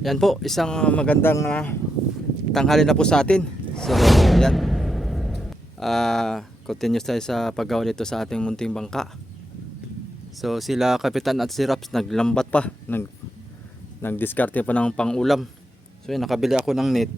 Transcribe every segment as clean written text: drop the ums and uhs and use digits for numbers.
Yan po, isang magandang tanghali na po sa atin. So, yan. Continuous tayo sa paggawa dito sa ating munting bangka. So, sila Kapitan at si Raps naglambat pa. Nagdiskarte pa ng pang-ulam. So, yan, nakabili ako ng net.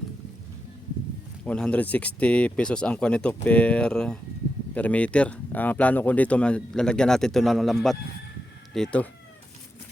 160 pesos ang kuha nito per meter. Ang plano ko dito, lalagyan natin ito ng lambat dito.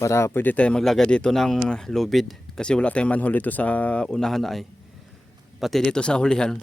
Para pwede tayo maglagay dito ng lubid. Kasi wala tayong manhole dito sa unahan ay. Pati dito sa hulihan,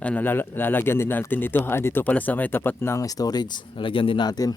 lalagyan din natin dito. Dito pala sa may tapat ng storage. Lalagyan din natin.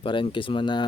Para in case man na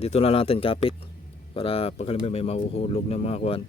dito na natin kapit. Para pag may mahuhulog ng mga kuwan.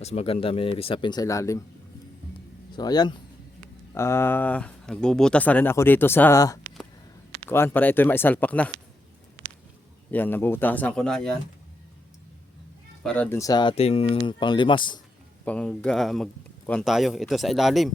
Mas maganda may risapin sa ilalim. So ayan. Nagbubutas na rin ako dito sa kuwan. Para ito ay maisalpak na. Yan, nabubutasan ko na yan. Para dun sa ating panglimas. Magkuhan tayo. Ito sa ilalim.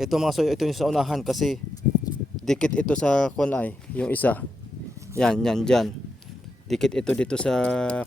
Ito mga soyo, ito yung sa unahan kasi dikit ito sa kuhan ay, yung isa. Yan, dyan. Dikit ito dito sa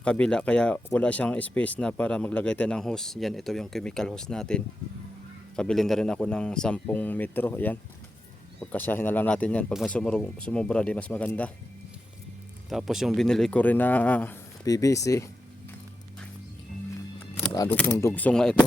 kabila kaya wala siyang space na para maglagay tayo ng hose. Yan, ito yung chemical hose natin. Kabili na rin ako ng 10 metro. Yan. Pagkasyahin na lang natin yan. Pag sumubra di mas maganda. Tapos yung binili ko rin na PVC. Dugsong na ito.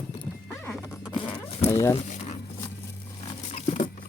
Ayan.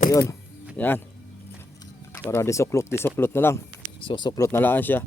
Ayun. Yan. Para disuklot na lang. Susuklot na lang siya.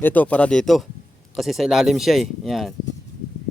Ito para dito. Kasi sa ilalim siya eh. Yan.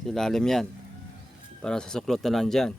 Sa ilalim yan. Para susuklot na lang dyan.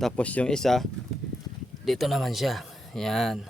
Tapos yung isa. Dito naman siya. Yan.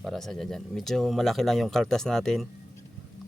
Para sa dyan. Medyo malaki lang yung kaltas natin.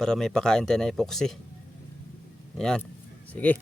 Para may pakain tayo na epoxy. Yan. Sige.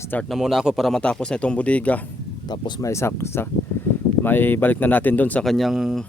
Start na muna ako para matapos na itong bodega. Tapos may balik na natin doon sa kanyang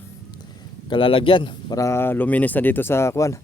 kalalagyan. Para luminis na dito sa kwan.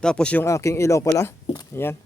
Tapos yung aking ilaw pala. Yan.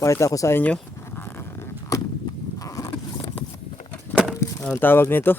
Pakita ko sa inyo. Anong tawag nito?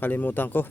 Kalimutan ko.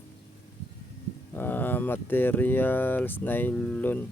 Materials, nylon.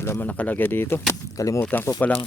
Wala man nakalagay dito. Kalimutan ko palang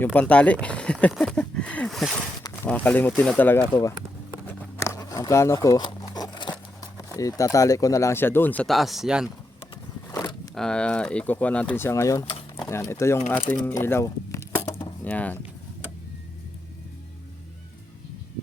yung pantali. Makakalimutin na talaga ako ba. Ang plano ko, itatali ko na lang siya doon sa taas. Yan. Ikukuha natin siya ngayon. Yan. Ito yung ating ilaw. Yan.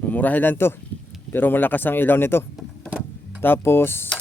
Mumurahin lang to. Pero malakas ang ilaw nito. Tapos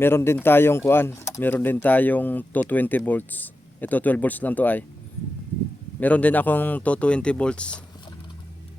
meron din tayong kuan, meron din tayong 220 volts. Ito 12 volts lang to ay. Meron din akong 220 volts.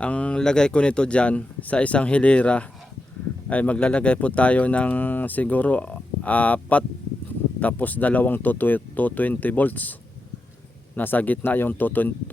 Ang lagay ko nito diyan sa isang hilera ay maglalagay po tayo ng siguro 4 tapos dalawang 220 volts. Nasa gitna yung 220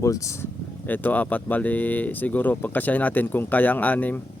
volts. Ito 4 bali siguro pagkasyahin natin kung kaya ang 6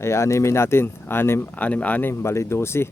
ay animin natin 6 bali 12.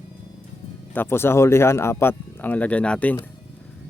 Tapos sa hulihan 4 ang lagay natin.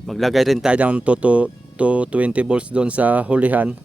Maglagay rin tayo ng 220 volts doon sa hulihan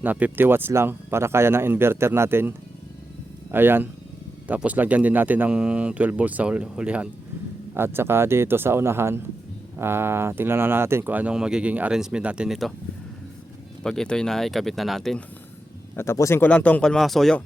na 50 watts lang para kaya ng inverter natin. Ayan. Tapos lagyan din natin ng 12 volts sa hulihan. At saka dito sa unahan tingnan na natin kung anong magiging arrangement natin nito pag ito'y naikabit na natin. At tapusin ko lang tong mga soyo,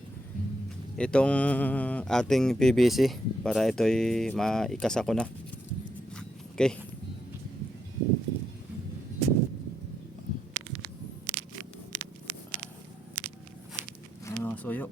itong ating PVC para ito'y maikasa ko na. Okay. Soyo.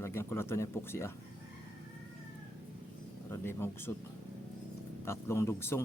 Lagyan ko lang ito ng epoxy para di magsot. 3 dugsong.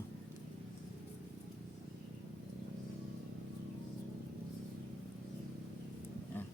Yan.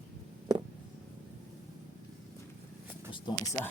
Tapos itong isa.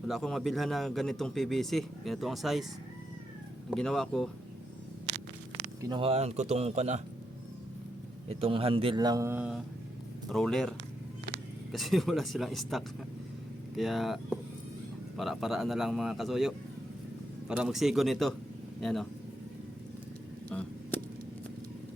Wala akong mabilhan na ganitong PVC. Ganito ang size. Ang ginawa ko, kinuhaan ko itong itong handle ng roller. Kasi wala silang stock. Kaya para-paraan na lang mga kasuyo. Para magsigo nito. Yan o.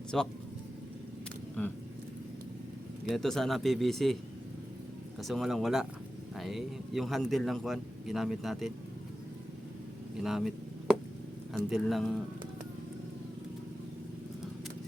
Swak. Ganito sana PVC. Kaso nga lang wala. ay yung handle ng kuan ginamit natin. Ginamit handle ng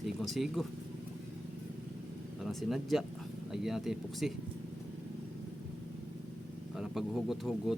sigong-sigo. Parang sinadya. Lagyan natin epoxy. Para pag hugot-hugot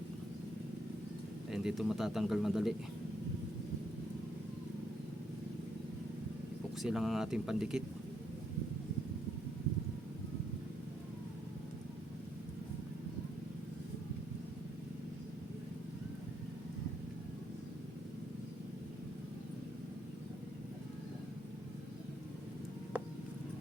ay hindi ito matatanggal madali. Epoxy lang ang ating pandikit.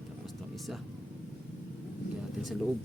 Tapos itong isa lagyan natin sa loob.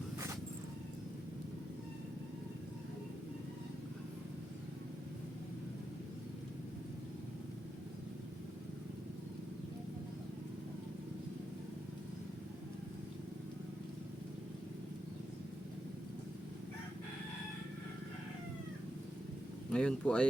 Ngayon po ay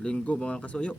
linggo mga kasuyo.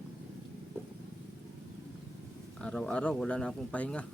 Araw-araw wala na akong pahinga.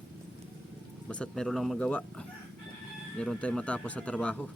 Basta't meron lang magawa. Meron tayong matapos sa trabaho.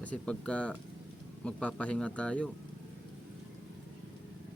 Kasi pagka magpapahinga tayo,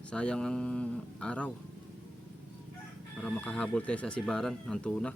sayang ang araw. Para makahabol tayo sa sibaran ng tuna.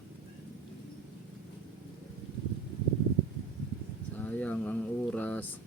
Sayang ang oras.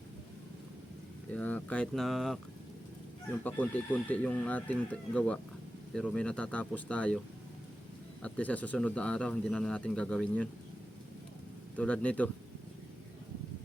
Kaya kahit na yung pakunti-kunti yung ating gawa, pero may natatapos tayo, at least sa susunod na araw hindi na natin gagawin yun. Tulad nito,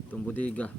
itong budiga,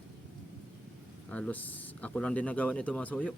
halos ako lang din nagawa nito mga suyo.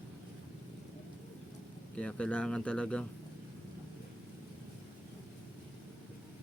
Kaya kailangan talagang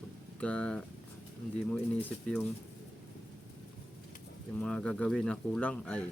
pagka hindi mo inisip yung mga gagawin na kulang ay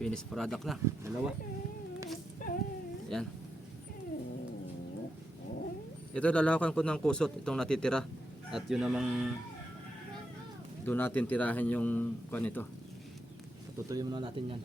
finished product na, dalawa. Yan. Ito lalawakan ko ng kusot itong natitira, at yun namang doon natin tirahin yung kuan ito. Patutuloy muna natin yan.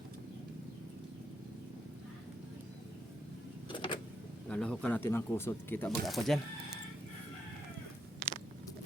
Lalawakan natin ng kusot. Kita ba ako dyan?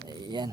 Ayan.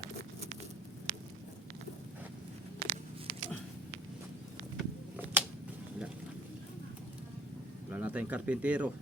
Wala na tayong karpintero.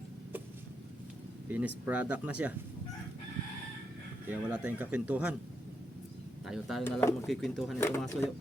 Finished product na siya. Kaya wala tayong kakwentuhan. Tayo-tayo na lang magkikwentuhan ito mga suyo.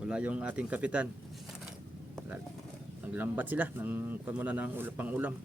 Wala yung ating kapitan. Naglambat sila ng pamuna ng pang-ulam.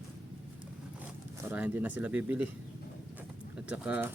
Para hindi na sila bibili. At saka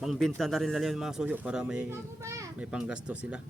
pangbenta na rin nila yung mga suyo para may panggasto sila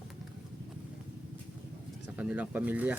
sa kanilang pamilya.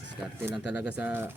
Diskarte lang talaga sa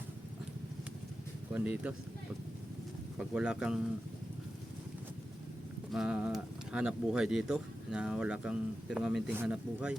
kuan dito. Pag wala kang mahanap buhay dito, na wala kang permanenteng hanap buhay,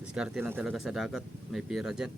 diskarte lang talaga sa dagat. May pera dyan.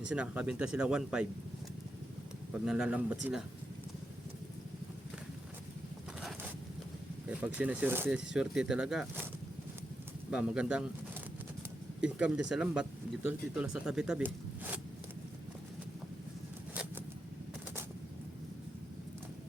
Minsan nakakabenta sila 1.5 pag nalalambat sila. Kaya pag sinusurte talaga ba, magandang income dyan sa lambat. Dito lang sa tabi-tabi.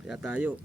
Kaya tayo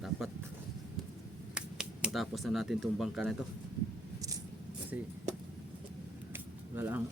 dapat matapos na natin itong bangka na ito. Kasi wala lang,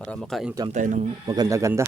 para maka-income tayo ng maganda-ganda.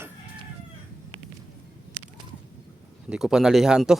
Hindi ko pa nalihaan to.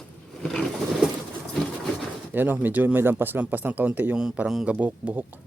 Yan o, medyo may lampas-lampas ng kaunti yung parang gabuhok-buhok.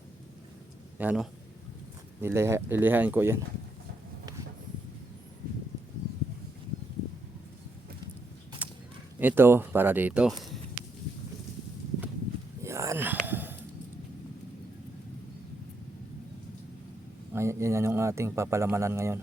Yan o, nilihain ko yan. Ito para dito. Yan. Yan yung ating papalamanan ngayon.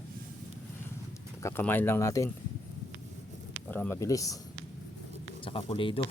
Kakamain lang natin para mabilis. Tsaka pulido.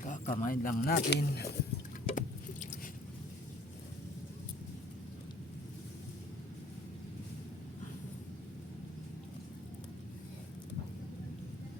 Kakamain lang natin.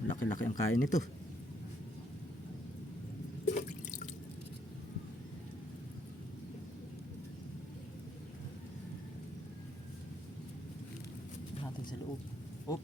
Laki-laki ang kain nito. natin sa loob. Oh,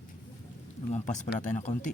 lumampas pala tayo ng konti.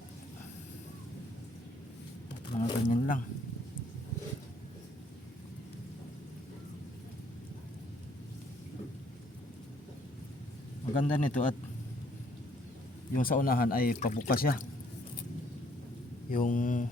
Mga ganyan lang. Maganda nito at yung sa unahan ay pabukas siya. Yung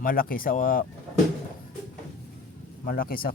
malaki sa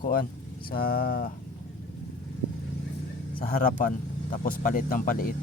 kuan sa harapan, tapos palit ng paliit.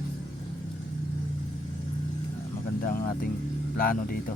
Maganda ang ating plano dito.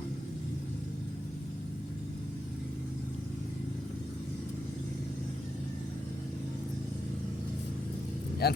Yan.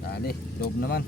Dali, loob naman.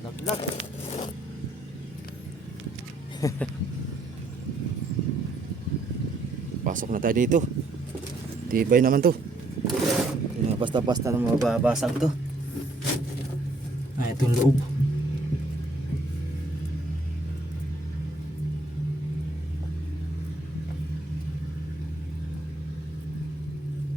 Laglag. Pasok na tayo dito. Tibay naman to. Hindi na basta-basta na mababasag to. Itong loob.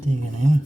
Tingnan na yun.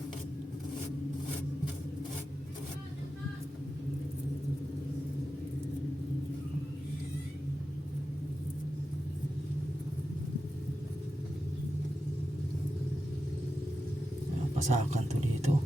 Pasakan to dito.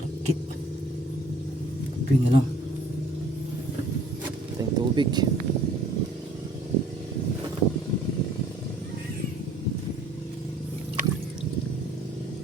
Lakit. Tubig na lang. Ito yung tubig.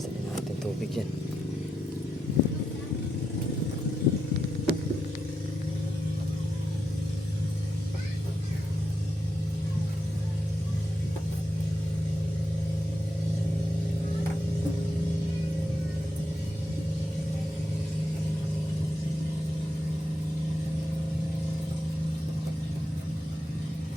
Salin natin tubig yan.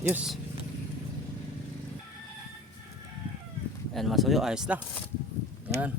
Yes. Yan, masuyo, ayos na. Yan.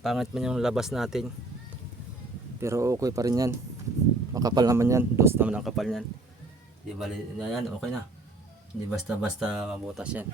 Pangit man yung labas natin, pero okay pa rin yan. Makapal naman yan, dos naman ang kapal yan. Di bali, yan, okay na. Hindi basta-basta mabutas yan.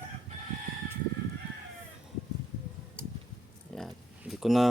Yan. Hindi ko na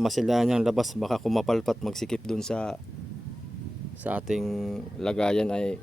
masilayan yung labas, baka kumapalpat magsikip dun sa ating lagayan ay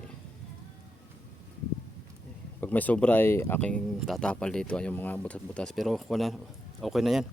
pag may sobra ay aking tatapal dito yung mga butas-butas, pero okay na yan.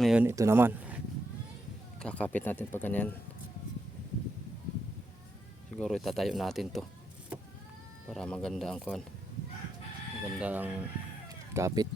Ngayon ito naman, kakapit natin pag ganyan. Siguro itatayo natin to para maganda ang kuan, maganda ang kapit.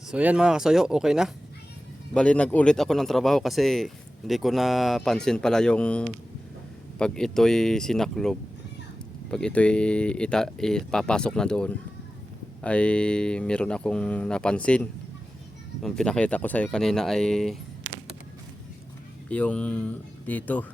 So yan mga kasoyo, okay na. Bali nagulit ako ng trabaho kasi hindi ko napansin pala yung pag ito'y sinaklob, pag ito'y ipapasok na doon, ay meron akong napansin. Yung pinakita ko sa iyo kanina ay yung dito.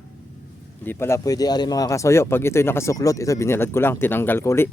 Hindi pala pwede ari mga kasoyo. Pag ito'y nakasuklot, ito binilad ko lang, tinanggal ko uli.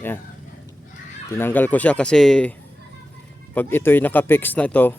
Yan. Tinanggal ko siya kasi pag ito'y nakapix na ito,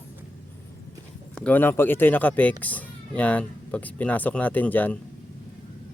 gawa ng pag ito'y nakapix, yan, pag pinasok natin dyan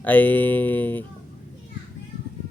ay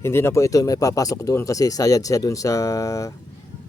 hindi na po ito may papasok doon kasi sayad siya doon sa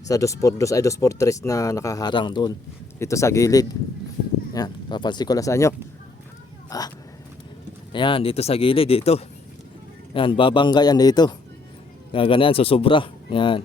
2x2 ay 2x3 na nakaharang doon dito sa gilid. Yan, papansin ko lang sa inyo. Yan, dito sa gilid dito. Yan, babangga yan dito. Ganyan, susubra. Yan.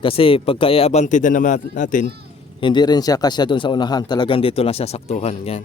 Kasi pagka i-abantida naman natin, hindi rin siya kasya doon sa unahan. Talagang dito lang siya saktuhan. Yan.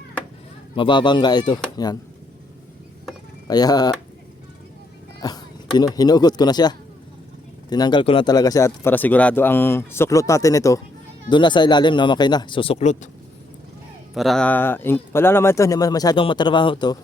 Mababangga ito. Yan. Kaya hinugot ko na siya. Tinanggal ko na talaga siya para sigurado ang suklot natin ito doon na sa ilalim na makina, susuklot. Wala naman ito, hindi masyadong matrabaho to.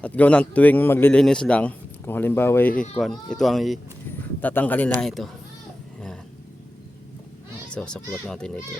At gawin ng tuwing maglilinis lang. Kung halimbawa ito ang tatanggalin lang ito. Yan. So suklot natin ito.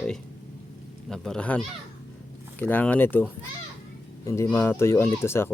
Nabarahan. Kailangan ito hindi matuyuan dito sa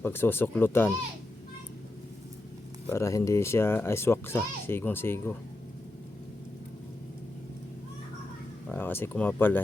pagsusuklutan. Para hindi siya swak sa sigong-sigo. Kasi kumapal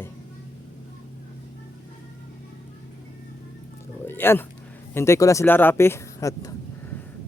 So, yan. Hintay ko lang sila Rapi at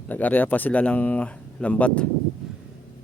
nag-area pa sila ng lambat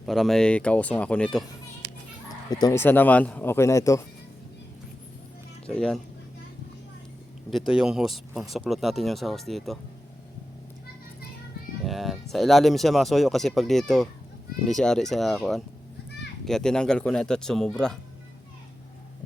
para may kausong ako nito. Itong isa naman, okay na ito. So, yan. Dito yung hose, pang suklot natin yung sa hose dito. Yan. Sa ilalim siya mga soyo kasi pag dito, hindi siya ari sa kuan. Kaya tinanggal ko na ito at sumubra.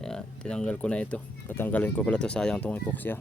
Yan, tinanggal ko na ito. Tatanggalin ko pala ito, sayang itong epoxy.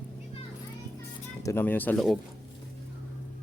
Ito naman yung sa loob.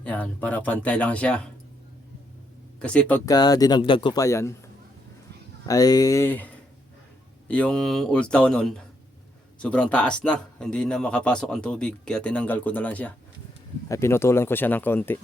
Yan, para pantay lang siya. Kasi pagka dinagdag ko pa yan, ay yung ultaw nun, sobrang taas na. Hindi na makapasok ang tubig. Kaya tinanggal ko na lang siya. Ay pinutulan ko siya ng kaunti.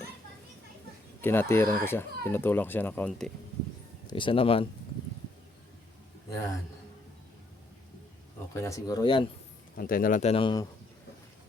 Kinatiran ko siya. Pinutulan ko siya ng kaunti. So, isa naman. Yan. Okay na siguro yan. Antayin na lang tayo ng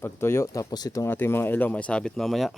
pagtuyo. Tapos itong ating mga ilaw may sabit mamaya.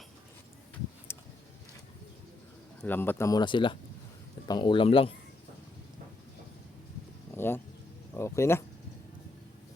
Lambat na muna sila. Pang ulam lang. Ayan. Okay na.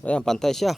Ayan, pantay siya.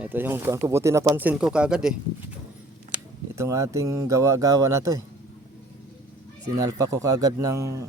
Ito yung buti napansin ko kaagad Itong ating gawa-gawa na to Sinalpa ko kaagad ng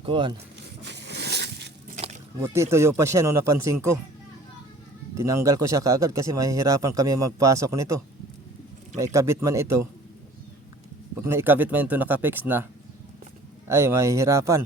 kuan. Buti tuyo pa siya nung napansin ko. Tinanggal ko siya kaagad kasi mahihirapan kami magpasok nito. May ikabit man ito. Pag naikabit man ito nakapix na, ay mahihirapan.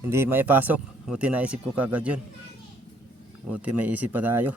Hindi maipasok. Buti naisip ko kaagad yun. Buti may isip pa tayo.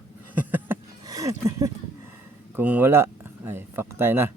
Kung wala, ay paktay na.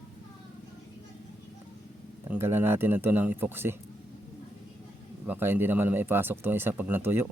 Tanggalan natin ito ng epoxy. Baka hindi naman maipasok itong isa pag natuyo.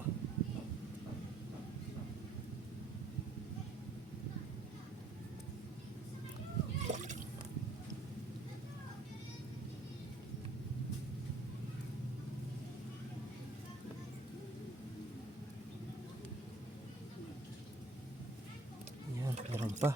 Yan, meron pa.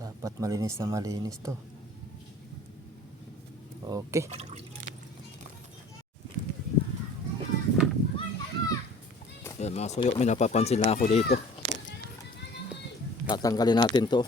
Dapat malinis na malinis to. Okay. Yan mga suyo, may napapansin na ako dito. Tatanggalin natin to.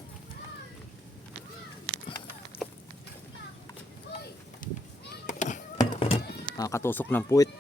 Nakakatusok ng puwit.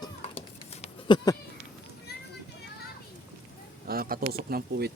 Nakakatusok ng puwit.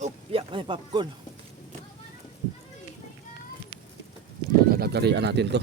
Oh, yeah, may popcorn. Lalagarian natin to.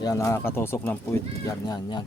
Yan, nakakatusok ng puwit. Yan.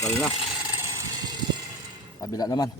Tanggal na. Kabila naman.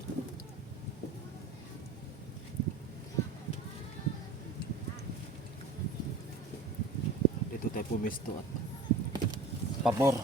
Dito tayo pumisto at pabor.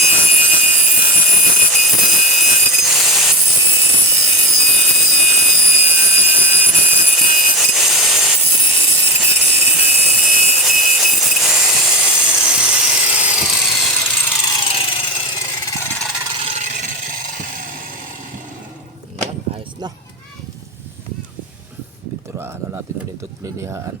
natin ulit lilihaan.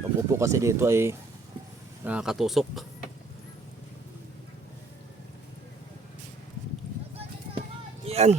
Pag upo kasi dito ay nakakatusok. Yan.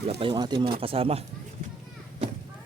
Wala pa yung ating mga kasama.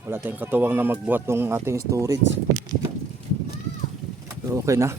Wala tayong katuwang na magbuhat ng ating storage. Pero okay na.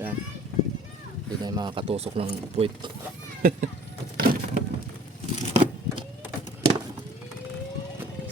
Yan. Hindi na yung mga katusok ng puwit.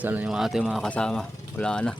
Sana yung ating mga kasama. Wala na.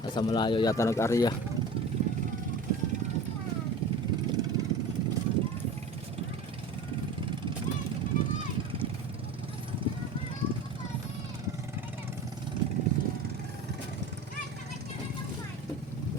Nasa malayo yata nag-area.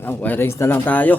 Ang wirings na lang tayo.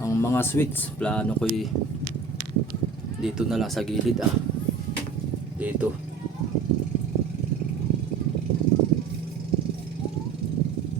Ang mga switch plano ko dito na lang sa gilid dito.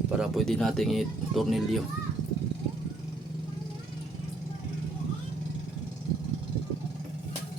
Para pwede nating i-tornilyo.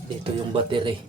Dito yung battery.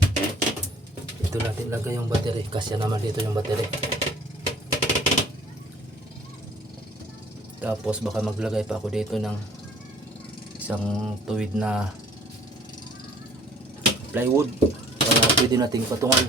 Dito natin lagay yung battery. Kasya naman dito yung battery. Tapos baka maglagay pa ako dito ng isang tuwid na plywood para pwede nating patungan.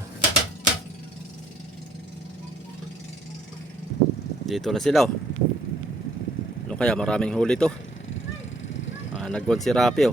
Dito na sila. Ano kaya maraming huli to. Nagwan si Rapi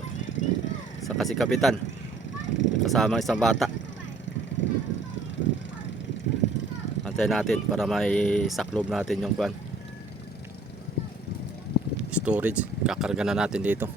saka si Kapitan kasama isang bata. Antayin natin para may saklob natin yung storage. Kakarga na natin dito.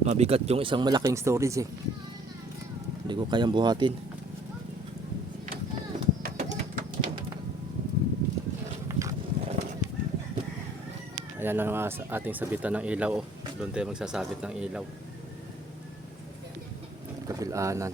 Mabigat yung isang malaking storage hindi ko kayang buhatin. Ayan ang ating sabitan ng ilaw Doon tayo magsasabit ng ilaw. Kabilanan.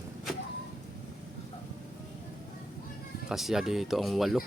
Kasya dito ang 8.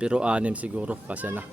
Pero 6 siguro kasya na.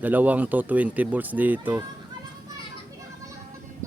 Dalawang 220 volts dito.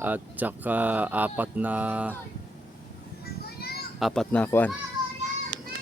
At saka apat na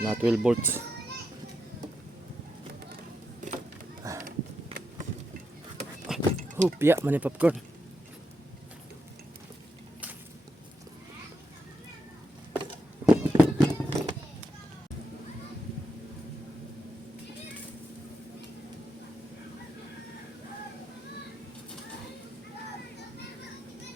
na 12 volts. Piya man yung popcorn.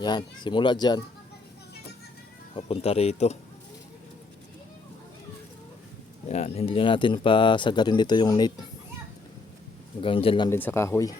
Yan, simula dyan papunta rito. Yan, hindi na natin pasagarin dito yung net. Hanggang dyan lang din sa kahoy.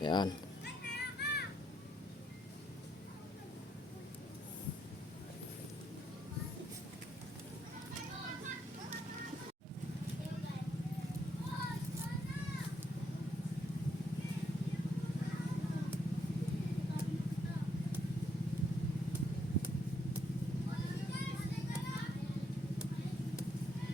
Yan.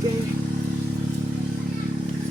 Okay.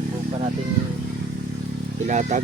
Subukan natin ilatag.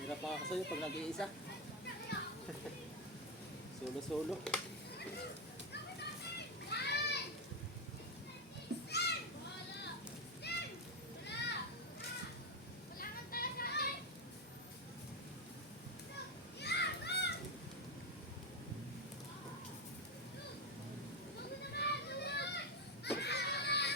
Hirap makakasayo pag nag-iisa. Solo-solo.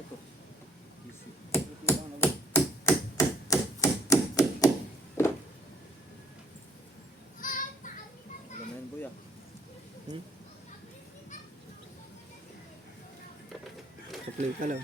aray ko. Ito lang naman. Alam mo yan, boy ah. Kaplay ka lang.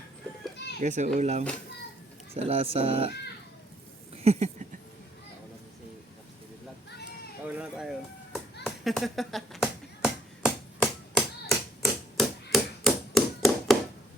Guys, ang ulam. Sa lasa. Ako lang si Raps TV Vlog. Wala na tayo.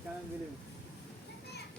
Kaya bilim.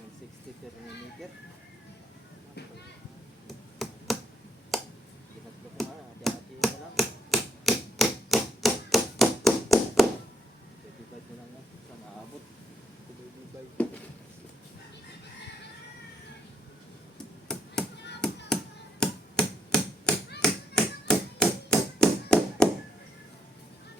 160 per millimeter. Ginat ko ito nga, hati-hati mo lang. 35 mo lang yan, saan aabot? 35.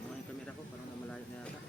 Yung kamera ko, parang namalayo na yata.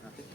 Kapit.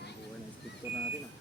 Ang buhay ng inspector natin ah.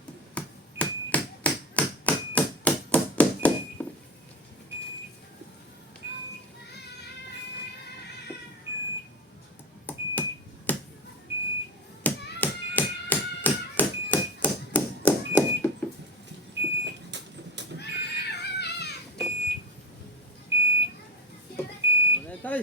Wala tay!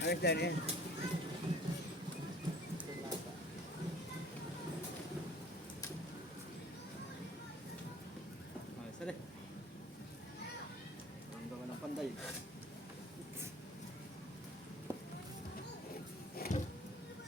Ayos dyan yan. Ayos na rin. Ang gawa ng panday.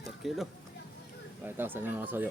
Per kilo. 5,000 yung mga soyo.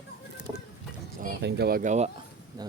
Sa aking gawa-gawa.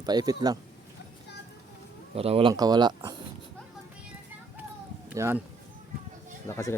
Paipit lang. Para walang kawala. Yan. Wala kasi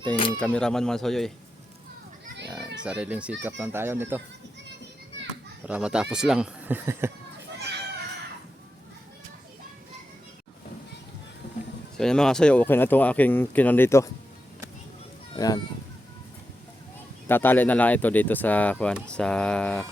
tayong cameraman mga soyo eh. Yan. Sariling sikap lang tayo nito. Para matapos lang. So yan mga soyo. Okay na itong aking kinon dito. Ayan. Tatali na lang ito dito sa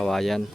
kawayan.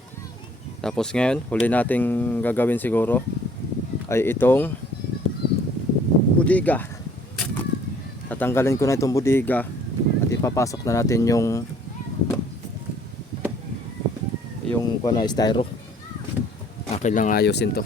Tapos ngayon, huli nating gagawin siguro ay itong budiga. Tatanggalin ko na itong budiga at ipapasok na natin yung styro. Akin lang ayusin to.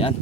Yan.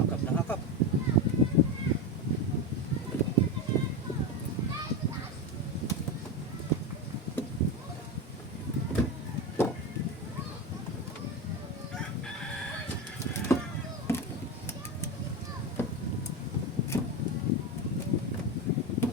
Hakap na hakap.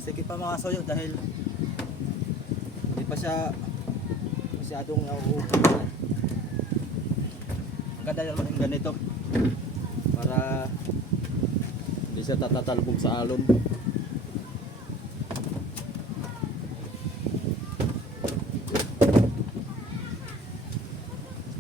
Sige pa mga soyo dahil hindi pa siya masyadong nauupo. Ang ganda naman yung ganito para hindi siya tatatalbog sa alon.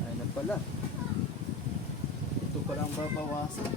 Ay na pala. Ito pa lang babawasan.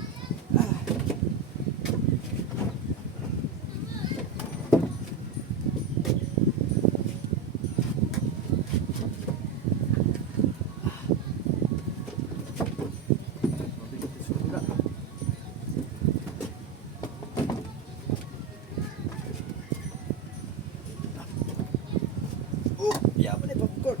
yaman eh, popcorn.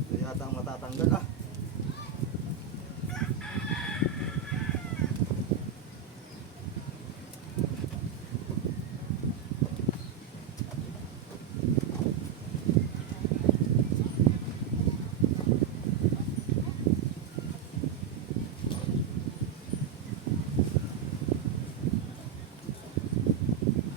Ito yata ang matatanggal ah.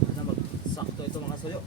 Sana magsakto ito mga suyo.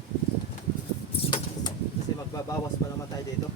Kasi magbabawas pa naman tayo dito.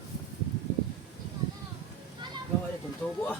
Gawa itong tubo ah.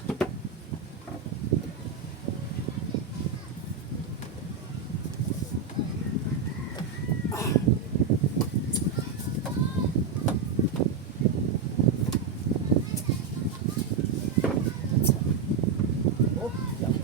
Oh, yan.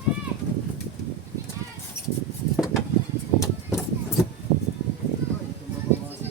Ay, tumabawasi.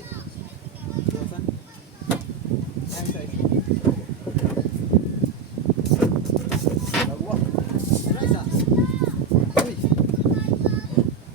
Dosan. Ayan guys. Dalawa. Ano isa? Uy.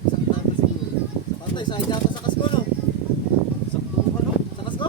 Isang tapo siguro. Patay, sa hidya pa sa kasko no? Sakto ano? Sa kasko?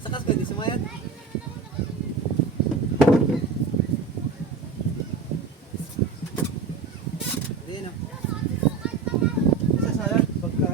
Sa kasko, hindi sumayad. Hindi na. Isa sayang, pagka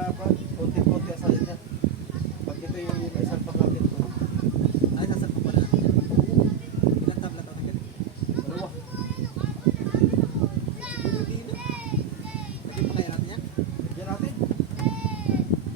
konti-konti ang sayang yan. Pag ito yung isang pakapit mo, Ay, sasal pa pala. Ilang tablet ako agad? dalawa. Siguro di na. Lagyan pa kaya natin yan? Bigyan natin.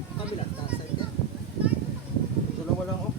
Ang kabila, sa side yan. Dalawa lang oh.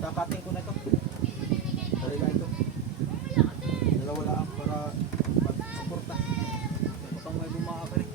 Kakating ko na ito. Dali lang ito. Dalawa lang para pag-suporta. Kapag may bumaka pa rin.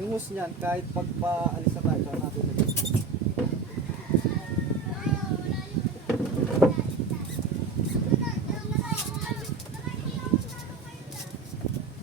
Yung hose niyan, kahit pagpaalis na tayo, saan natin lagyan?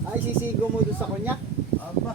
Ay, sisigo mo doon sa kanya? Aba.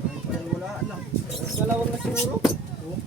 Ay, parang wala na. Dalawang na siguro. Oh,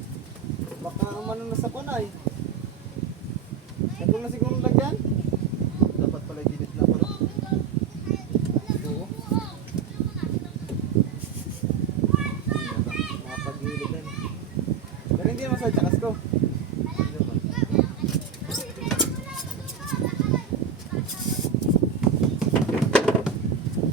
Baka umano na sa kunay. Ito na siguro lagyan? dapat pala dinit na pala. Oo. Mapagilid din. Pero hindi naman sa tsakas ko. Hindi naman.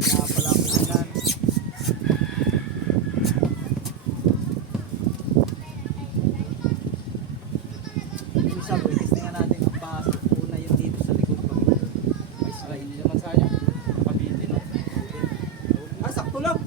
Napala ko na yan. Yung isa, testingan natin ang pasok. Una yun dito sa likod pa. Ay, hindi naman sayang. Kapabili no. Ah, sakto lang.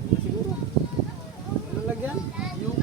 Una siguro. Ano lagyan? Yung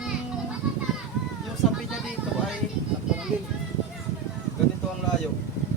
sabi niya dito ay Sakto lang din. ganito ang layo.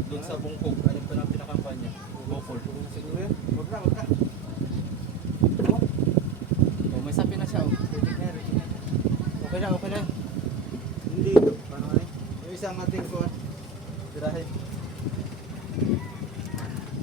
Doon sa bungkog. Ayun pa ng pinakampanya. Bukol. Una siguro yun. Wag na, wag na. Oh, Oh, may sabi na siya oh. titig na rin. Okay lang, okay lang. Hindi. Paano nga eh? Yung isang ating kuhan. Tirahin.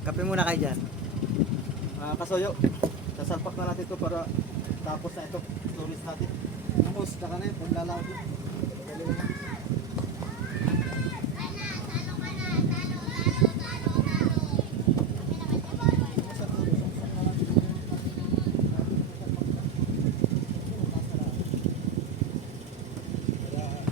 Kape muna kayo dyan. Kasoyo. Sasalpak na natin ito para tapos na ito. Storage natin. Ang host na ka na yun. Kung lalaw ko. Dali mo na.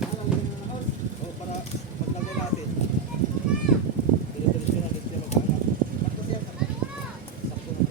Oh, para paglagay natin. Diretso na dito mag-angat. Sakto siya. Sakto na.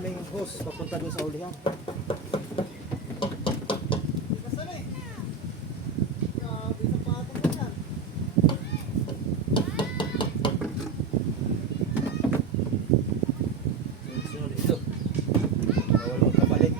naming hose papunta dun sa ulihan. Nasaan eh? Grabe sa patong mo yan. Sunod ito. Bawal magkabalik.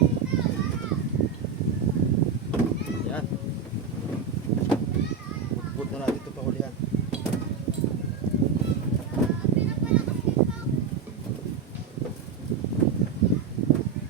Yan. Put na natin ito pahulihan.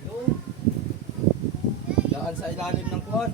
Yun. Daan sa ilalim ng kuhan.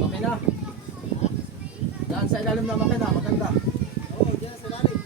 Makina. Daan sa ilalim ng makina. Maganda. Oo, dyan sa lalim.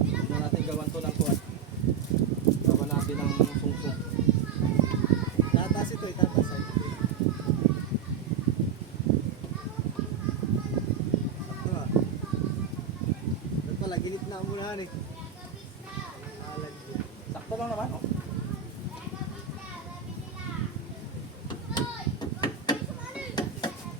Hindi na natin gawan to ng kuhan. Gawan natin ng sungsung. Tatas ito, tatas. Sakto ah. Ito pala, ginit na muna eh. Alag yun. Sakto lang naman. Oh.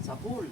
Sa pool.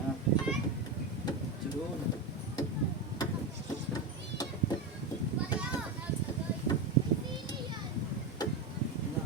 Yan. Doon. Na.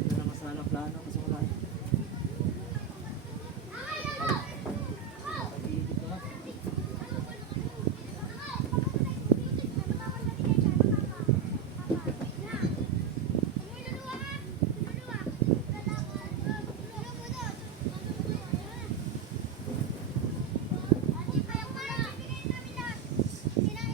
Ito na masana plano kasi wala. Pag-iibig na.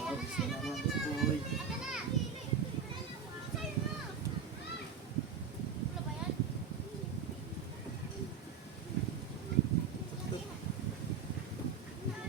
Oh, gusto naman. Uy.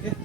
Eh.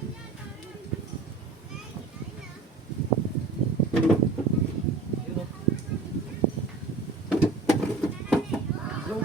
Yun, oh. Yo.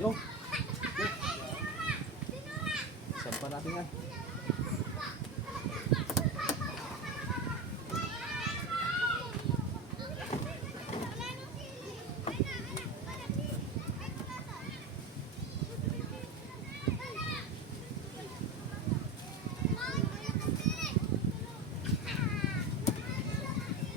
Yo. Sampa natin yan.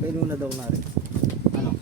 May luna daw na rin. Ano?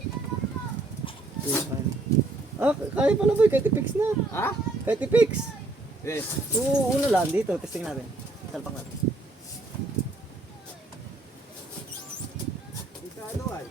Ah, kaya pala boy, kahit i-fix na. Ha? Kahit i-fix. Yes. Oo, una lang dito, testing natin. Salpak natin. Dito ano ay?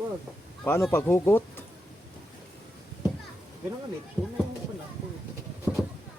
Huwag. Paano paghugot? Ganun ulit. Una yung pala.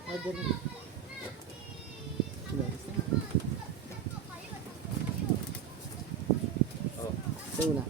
Ah, ganun. Bilis na. Oh. Sa una.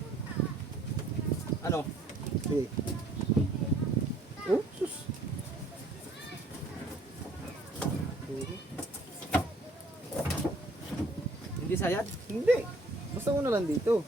Ano? Sige. Oh, sus. Hindi sayad? Hindi. Basta una lang dito.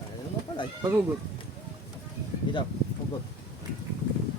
Ano naman pala? Paghugot. Dito, hugot.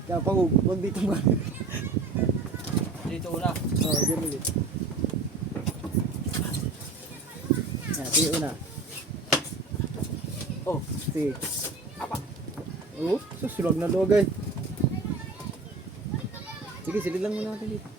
Kaya paghugot. Huwag dito ba? Dito una. Oo, ganun ulit. Yan, sige una. Oh, sige. Apa? Oh, susulog na logay. Sige, silid lang muna natin dito.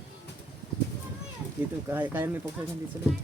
Dito, kaya may pagsasan dito sa loob.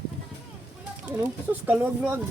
Ano? Sus, kaluwag-luwag.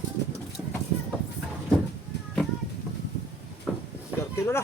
Kilo na.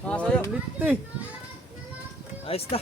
Mga sayo. Walit eh. Ayos na.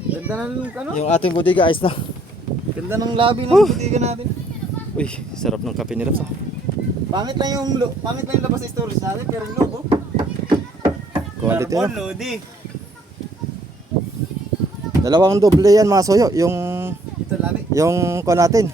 Ganda ng ano? Yung ating bodega ayos na. Ganda ng labi ng butigan natin. Uy, sarap ng kape ni Raps. Ah. Pangit lang yung labas sa storage natin, pero yung loob, oh. Quality Carbon, na. Lodi. Dalawang doble yan mga soyo. Ito labi. Yung ko natin.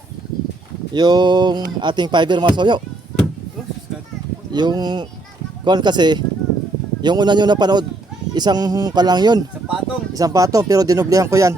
Yung ating fiber mga soyo. Oh, sus, God. Yung kon kasi yung una nyo napanood isang kalang yun. Sa patong. Isang patong pero dinoblihan ko yan.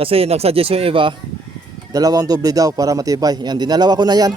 Kasi nagsuggest yung iba dalawang doble daw para matibay. Yan, dinalawa ko na yan.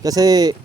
Kasi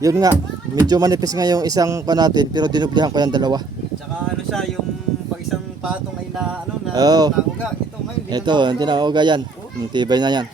yun nga, medyo manipis nga yung isang pa natin pero dinoblihan ko yan dalawa. Tsaka ano siya, yung pag isang patong ay na, ano, na Oo. nauga. Ito ngayon, Ito, hindi na uga yan. Tibay na yan.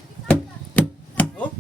Oh.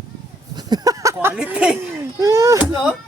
Quality. So,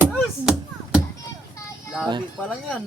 yes. Labi pa lang yan.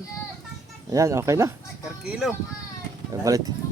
Ayan, okay na. Per kilo.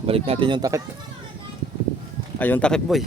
Balik natin yung takip. Ay, yung takip boy.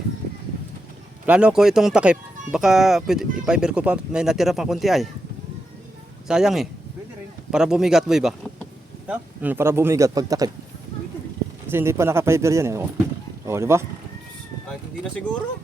Plano ko itong takip, baka pwede, i-fiber ko pa, may natira pang kunti ay. Sayang eh. Pwede rin. Para bumigat boy ba? Ito? Para bumigat pag takip. Pwede rin. Kasi hindi pa naka-fiber yan eh. Oh, di ba? Kahit hindi na siguro.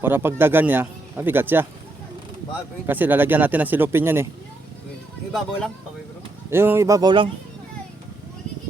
Para pagdagan niya, mabigat siya. Baka pwede. Kasi lalagyan natin ng silupin yan eh. Pwede. Ibabaw lang. Pabay bro. Yung ibabaw lang.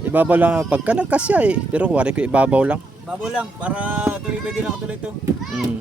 Ibabaw lang pagka nagkasya eh. Pero kuwari ko ibabaw lang. Babaw lang. Para tuloy pwede na katuloy ito. Mm.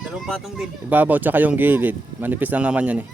Dalawang patong din. Ibabaw tsaka yung gilid. Manipis lang naman yan eh.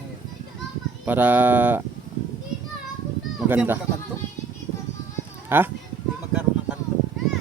Para maganda. Hindi magkakanto. Ha? Hindi magkaroon ng kanto.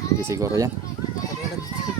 Hindi siguro yan. Katulad dito.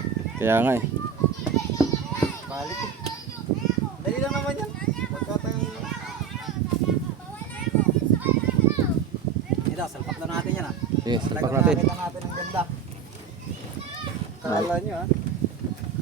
Kaya nga eh. Balit eh. Dali lang naman yan. Pagkatang... Dito, salpak na natin yan ah. Sige, salpak Talagang natin. nakita natin ang ganda. Kala nyo ah.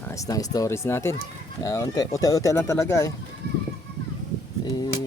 Ayos ng storage natin. Unti-unti lang talaga eh.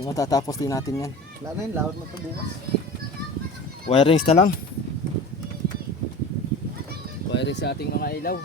Matatapos din natin yan. Wala na yun, lawad mo ito bukas. Wirings na lang. Wiring sa ating mga ilaw.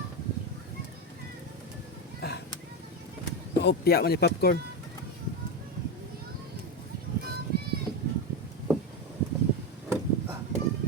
Oh, piyak man ni popcorn.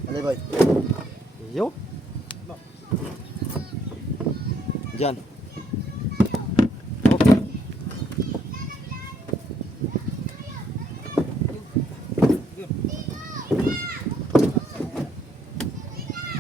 Alay boy. Yo. Diyan. Okay.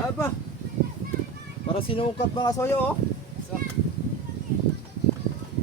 Aba. Para sinukat mga soyo oh.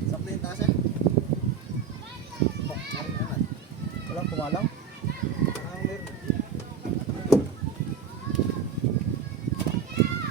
Sakto yung tasan. Walang kumalang.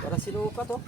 Para sinukat oh.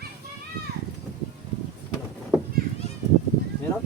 Meron?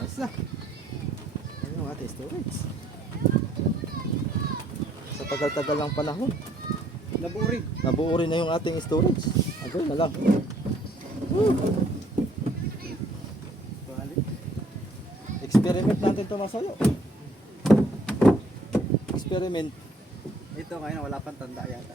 Ayos na. Ano yung ating storage? Sa tagal-tagal lang panahon, Naburi. nabuo rin na yung ating storage. Agay na lang. Balit. Experiment natin ito mga soyo. Experiment. Ito ngayon wala pang tanda yata.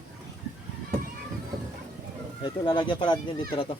Ito lalagyan pa natin yung litra to.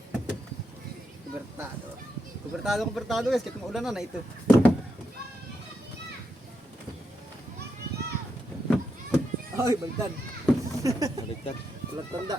Kubertado. Kubertado guys, kahit maulan na ito. Oy, baliktad. Baliktad. Walang tanda.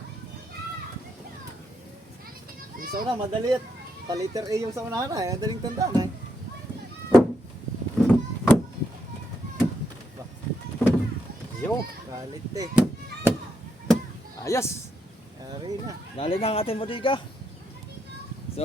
Yung sa una, madali at pa-letter A yung sa unahan na. Madaling tanda na eh. Yo, Galit eh. ayos. Yari na. Dali na ang ating bodega. So,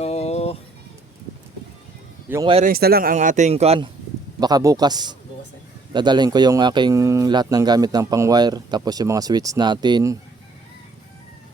yung wirings na lang ang ating kuan. Baka bukas Bukas eh. dadalhin ko yung aking lahat ng gamit ng pang-wire, tapos yung mga switch natin.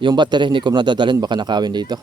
Yung battery hindi ko na dadalhin, baka nakawin dito.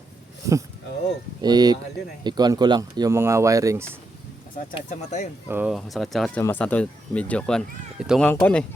Oo. I- Mahal yun eh. Ikuan ko lang yung mga wirings. Masachat sa mata yun. Oo, masakit-sakit sa masanto, medyo kuan. Ito nga ang kuan eh.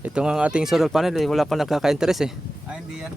Ito nga ang ating solar panel eh, wala pa nagkaka-interest eh. Ay, hindi yan.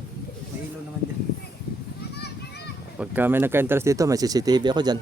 May ilaw naman dyan. Pagka may nagka-interest dito, may CCTV ako dyan.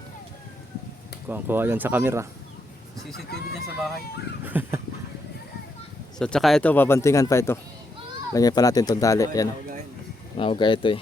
Kuha yan sa camera. CCTV dyan sa bahay. So tsaka ito, babantingan pa ito. Lagyan pa natin itong tali. Yan. Nauga ito eh.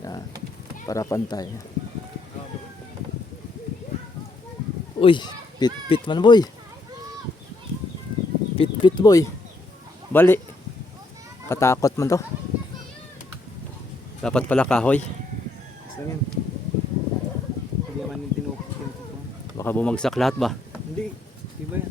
Yan. Para pantay. Uy, pit man boy. Pit boy. Bali. Katakot man to. Dapat pala kahoy. Gusto yun. Hindi naman yung tinukos yun. Baka bumagsak lahat ba? Hindi. Di ba yan?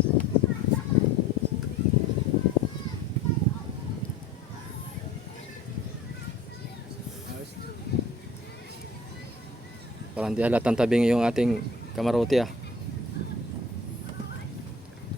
Parang di halatang tabing yung ating kamarote ah.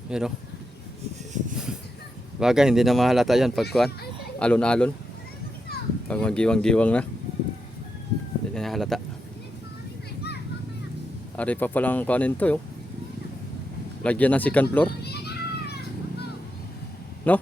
Yun oh. Bagay, hindi na mahalata yan pag kuan. Alon-alon. Pag magiwang-giwang na. Hindi na halata. Ari pa palang kuanin to, oh. Lagyan ng second floor. No?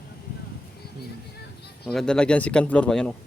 Maganda lagyan second floor ba yan, oh.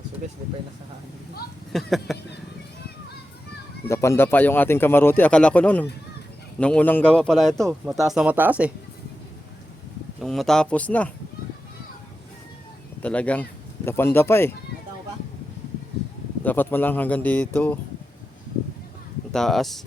Asulis, di pa yun nasa hangin. Dapan-dapa yung ating kamarote. Akala ko noon, nung unang gawa pala ito, mataas na mataas eh. Nung matapos na, talagang dapan-dapa eh. Nata mo pa? Dapat man lang hanggang dito. Ang taas.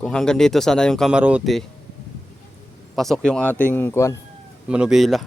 Kung hanggang dito sana yung kamarote, pasok yung ating kuan, manubila.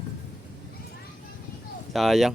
Sayang.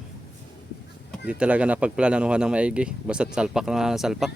Hindi talaga napagplananuhan ng maigi. Basta't salpak na salpak.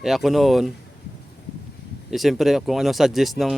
Eh ako noon, siyempre kung anong suggest ng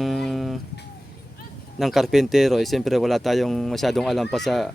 karpentero, siyempre wala tayong masyadong alam pa sa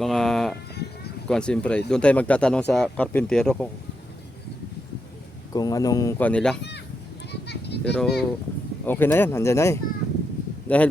mga kuan. Siyempre doon tayo magtatanong sa karpentero kung anong kuan nila. Pero okay na yan, andyan na eh. Dahil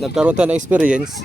nagkaroon tayo ng experience,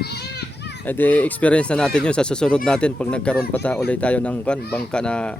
edi experience na natin yun sa susunod natin. Pag nagkaroon pa ulit tayo ng kuan, bangka na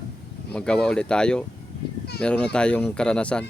maggawa ulit tayo, meron na tayong karanasan.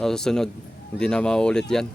Sa susunod, hindi na mauulit yan.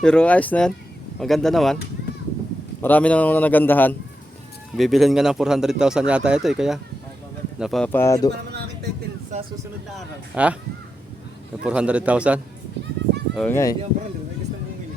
Pero ayos na yan. Maganda naman. Marami na nagandahan. Bibilhin nga ng 400,000 yata ito eh. Kaya napapado. Ito pa naman ang aking title sa susunod na araw. Ha? 400,000? Oo nga eh. Hindi ang brando, may gusto mong bumili.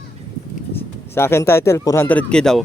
Sa akin title, 400k daw.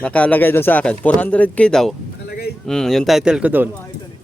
Nakalagay doon sa akin, 400k daw. Nakalagay. Yung title ko doon. Ito eh.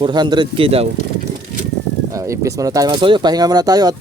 400k daw. Impis muna tayo mga soyo. Pahinga muna tayo at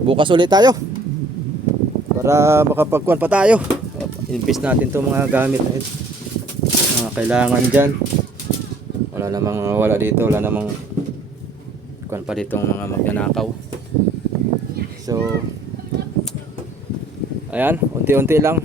bukas ulit tayo. Para makapagkuhan pa tayo. Impis natin itong mga gamit na ito. Mga kailangan dyan. Wala namang wala dito. Wala namang kuhan pa ditong mga magnanakaw. So, ayan. Unti-unti lang.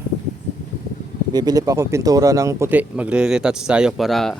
Bibili pa akong pintura ng puti. Magre-retouch tayo para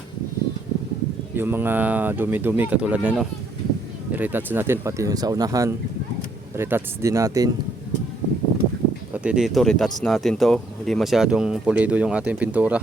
yung mga dumi-dumi katulad nito, i-retouch natin, pati yung sa unahan retouch din natin, pati dito retouch natin to. Hindi masyadong pulido yung ating pintura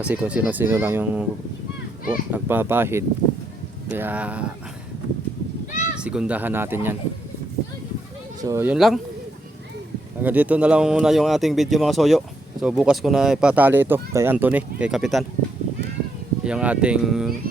kasi kung sino-sino lang yung nagpapahid, kaya sigundahan natin yan. So yun lang, hanggang dito na lang muna yung ating video mga soyo. So bukas ko na ipatali ito kay Anthony, kay Kapitan, yung ating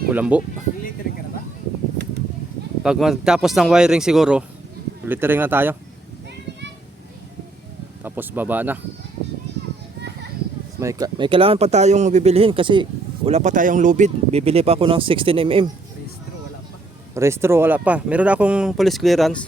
kulambo. Littering ka na ba? Pag magtapos ng wiring siguro, littering na tayo. Tapos baba na. May kailangan pa tayong bibilihin kasi wala pa tayong lubid. Bibili pa ako ng 16mm. Restro wala pa. Meron akong police clearance.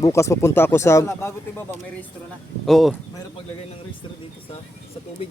Bukas pupunta ako sa... Wala, bago tiba ba, may registro na. Oo. Mayroon paglagay ng registro dito sa tubig.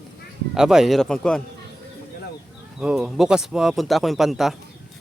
Abay, hirap ang kuhan. Magalaw. Oo. Bukas pupunta ako Impanta.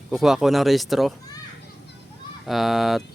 Kukuha ko ng rehistro. At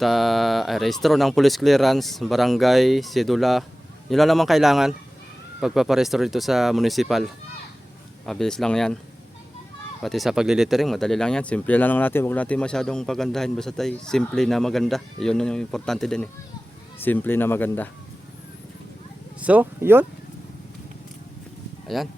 rehistro ng police clearance, barangay, sedula. Yun lang naman kailangan. Pagpaparehistro dito sa municipal. Mabilis lang yan. Pati sa paglilittering, madali lang yan. Simple lang natin. Huwag natin masyadong pagandahin. Basta tayo simple na maganda. Yun yung importante din eh. Simple na maganda. So, yun. Ayan.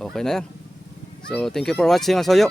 Okay na yan. So, thank you for watching ang Soyo.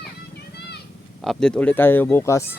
Update ulit tayo bukas.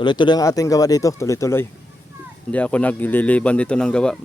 Tuloy-tuloy ang ating gawa dito. Tuloy-tuloy. Hindi ako nagliliban dito ng gawa.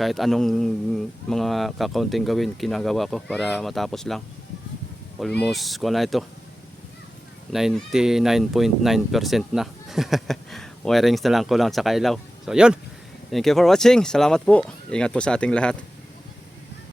Kahit anong mga kakaunting gawin, kinagawa ko para matapos lang. Almost ko na ito 99.9% na. Wirings na lang ko lang sa kailaw. So yun, thank you for watching. Salamat po, ingat po sa ating lahat.